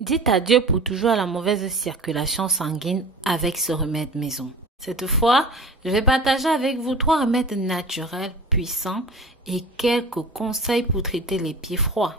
Dites adieu pour toujours à la mauvaise circulation sanguine avec ce remède maison. Cette fois, je vais partager avec vous 3 remèdes naturels puissants et quelques conseils pour traiter les pieds froids,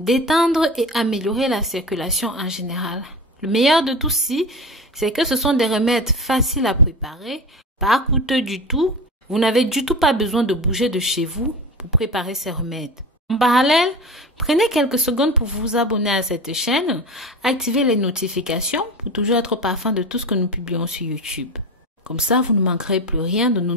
détendre et améliorer la circulation en général. Le meilleur de tout ci, c'est que ce sont des remèdes faciles à préparer, pas coûteux du tout. Vous n'avez du tout pas besoin de bouger de chez vous pour préparer ces remèdes. En parallèle, prenez quelques secondes pour vous abonner à cette chaîne, activez les notifications pour toujours être au parfum de tout ce que nous publions sur YouTube. Comme ça, vous ne manquerez plus rien de nos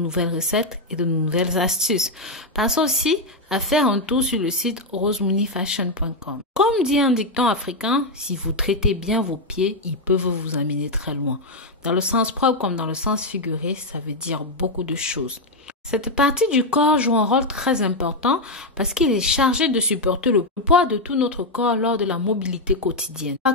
nouvelles recettes et de nos nouvelles astuces. Pensez aussi à faire un tour sur le site rosemooneyfashion.com. Comme dit un dicton africain, si vous traitez bien vos pieds, ils peuvent vous amener très loin. Dans le sens propre comme dans le sens figuré, ça veut dire beaucoup de choses. Cette partie du corps joue un rôle très important parce qu'il est chargé de supporter le poids de tout notre corps lors de la mobilité quotidienne. Par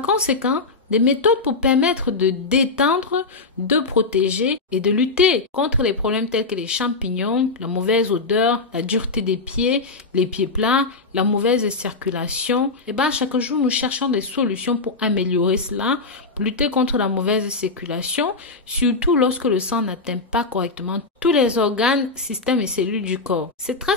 conséquent, des méthodes pour permettre de détendre, de protéger et de lutter contre les problèmes tels que les champignons, la mauvaise odeur, la dureté des pieds, les pieds plats, la mauvaise circulation. Et chaque jour, nous cherchons des solutions pour améliorer cela, pour lutter contre la mauvaise circulation, surtout lorsque le sang n'atteint pas correctement tous les organes, systèmes et cellules du corps. C'est très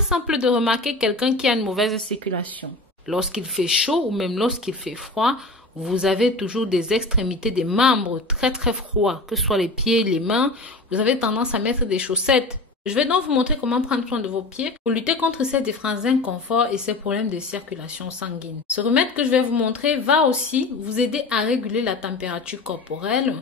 simple de remarquer quelqu'un qui a une mauvaise circulation. Lorsqu'il fait chaud ou même lorsqu'il fait froid, vous avez toujours des extrémités des membres très froids, que ce soit les pieds, les mains. Vous avez tendance à mettre des chaussettes. Je vais donc vous montrer comment prendre soin de vos pieds pour lutter contre ces différents inconforts et ces problèmes de circulation sanguine. Ce remède que je vais vous montrer va aussi vous aider à réguler la température corporelle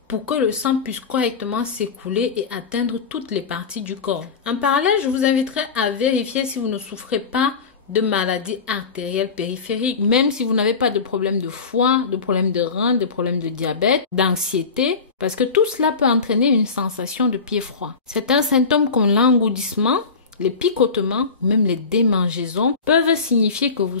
pour que le sang puisse correctement s'écouler et atteindre toutes les parties du corps. En parallèle, je vous inviterai à vérifier si vous ne souffrez pas de maladies artérielles périphériques, même si vous n'avez pas de problème de foie, de problème de rein, de problème de diabète, d'anxiété, parce que tout cela peut entraîner une sensation de pied froid. Certains symptômes comme l'engourdissement, les picotements ou même les démangeaisons peuvent signifier que vous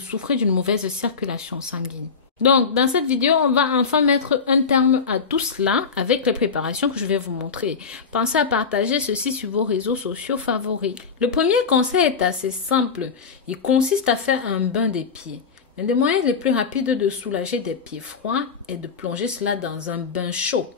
souffrez d'une mauvaise circulation sanguine. Donc, dans cette vidéo, on va enfin mettre un terme à tout cela avec les préparations que je vais vous montrer. Pensez à partager ceci sur vos réseaux sociaux favoris. Le premier conseil est assez simple. Il consiste à faire un bain des pieds. L'un des moyens les plus rapides de soulager des pieds froids est de plonger cela dans un bain chaud.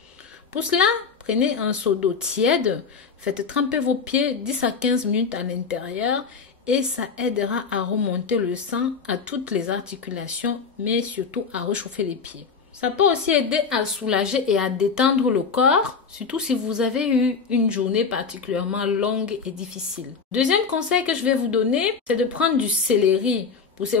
Pour cela, prenez un seau d'eau tiède, faites tremper vos pieds 10 à 15 minutes à l'intérieur et ça aidera à remonter le sang à toutes les articulations, mais surtout à réchauffer les pieds. Ça peut aussi aider à soulager et à détendre le corps, surtout si vous avez eu une journée particulièrement longue et difficile. Deuxième conseil que je vais vous donner, c'est de prendre du céleri. Pour ses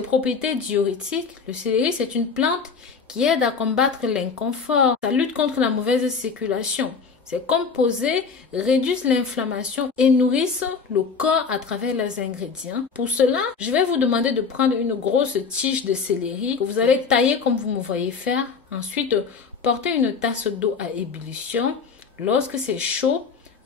propriétés diurétiques, le céleri c'est une plante qui aide à combattre l'inconfort. Ça lutte contre la mauvaise circulation. Ces composés réduisent l'inflammation et nourrissent le corps à travers leurs ingrédients. Pour cela, je vais vous demander de prendre une grosse tige de céleri que vous allez tailler comme vous me voyez faire. Ensuite, portez une tasse d'eau à ébullition. Lorsque c'est chaud,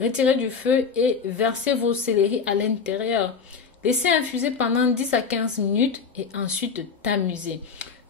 retirez du feu et versez vos céleris à l'intérieur. Laissez infuser pendant 10 à 15 minutes et ensuite tamiser.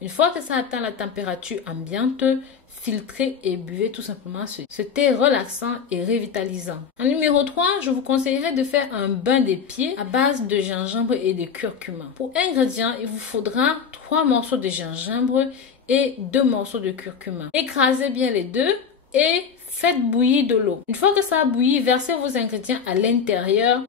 Une fois que ça atteint la température ambiante, filtrez et buvez tout simplement ce thé relaxant et revitalisant. En numéro 3, je vous conseillerais de faire un bain des pieds à base de gingembre et de curcuma. Pour ingrédients, il vous faudra 3 morceaux de gingembre et 2 morceaux de curcuma. Écrasez bien les deux et faites bouillir de l'eau. Une fois que ça a bouilli, versez vos ingrédients à l'intérieur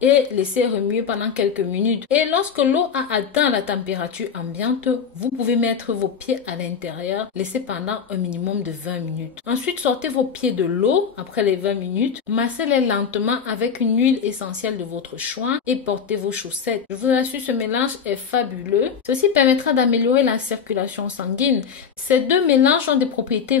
et laissez remuer pendant quelques minutes. Et lorsque l'eau a atteint la température ambiante, vous pouvez mettre vos pieds à l'intérieur, laissez pendant un minimum de 20 minutes. Ensuite, sortez vos pieds de l'eau après les 20 minutes, massez-les lentement avec une huile essentielle de votre choix et portez vos chaussettes. Je vous assure, ce mélange est fabuleux. Ceci permettra d'améliorer la circulation sanguine. Ces deux mélanges ont des propriétés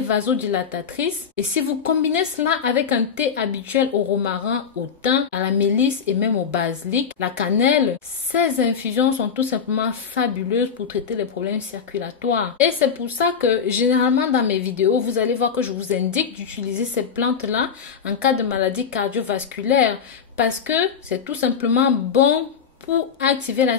vasodilatatrices et si vous combinez cela avec un thé habituel au romarin, au thym, à la mélisse et même au basilic, la cannelle, ces infusions sont tout simplement fabuleuses pour traiter les problèmes circulatoires. Et c'est pour ça que généralement dans mes vidéos, vous allez voir que je vous indique d'utiliser ces plantes-là en cas de maladie cardiovasculaire parce que c'est tout simplement bon pour activer la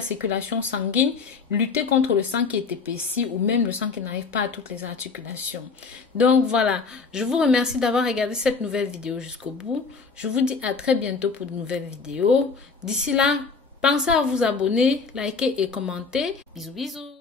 circulation sanguine, lutter contre le sang qui est épaissi ou même le sang qui n'arrive pas à toutes les articulations. Donc voilà, je vous remercie d'avoir regardé cette nouvelle vidéo jusqu'au bout. Je vous dis à très bientôt pour de nouvelles vidéos. D'ici là, pensez à vous abonner, liker et commenter. Bisous bisous.